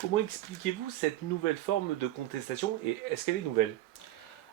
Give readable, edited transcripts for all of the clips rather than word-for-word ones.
Comment expliquez-vous cette nouvelle forme de contestation et est-ce qu'elle est nouvelle?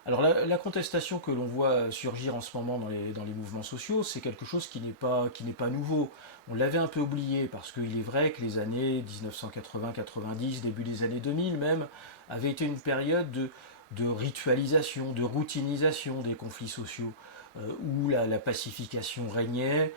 Alors la contestation que l'on voit surgir en ce moment dans les mouvements sociaux, c'est quelque chose qui n'est pas nouveau. On l'avait un peu oublié parce qu'il est vrai que les années 1980-90, début des années 2000 même, avaient été une période de ritualisation, de routinisation des conflits sociaux, où la pacification régnait,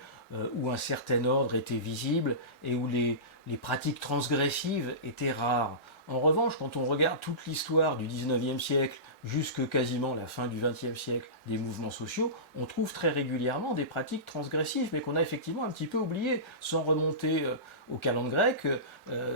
où un certain ordre était visible et où les pratiques transgressives étaient rares. En revanche, quand on regarde toute l'histoire du 19e siècle jusque quasiment la fin du 20e siècle des mouvements sociaux, on trouve très régulièrement des pratiques transgressives, mais qu'on a effectivement un petit peu oubliées, sans remonter au calendrier grec.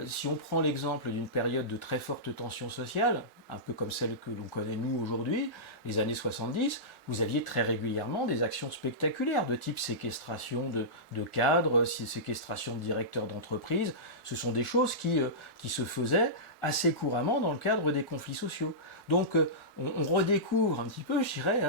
Si on prend l'exemple d'une période de très forte tension sociale, un peu comme celle que l'on connaît nous aujourd'hui, les années 70, vous aviez très régulièrement des actions spectaculaires de type séquestration de cadres, séquestration de directeurs d'entreprise. Ce sont des choses qui se faisaient assez couramment dans le cadre des conflits sociaux. Donc on redécouvre un petit peu, je dirais,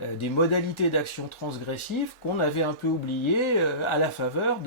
des modalités d'action transgressive qu'on avait un peu oubliées à la faveur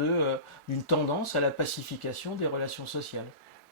d'une tendance à la pacification des relations sociales.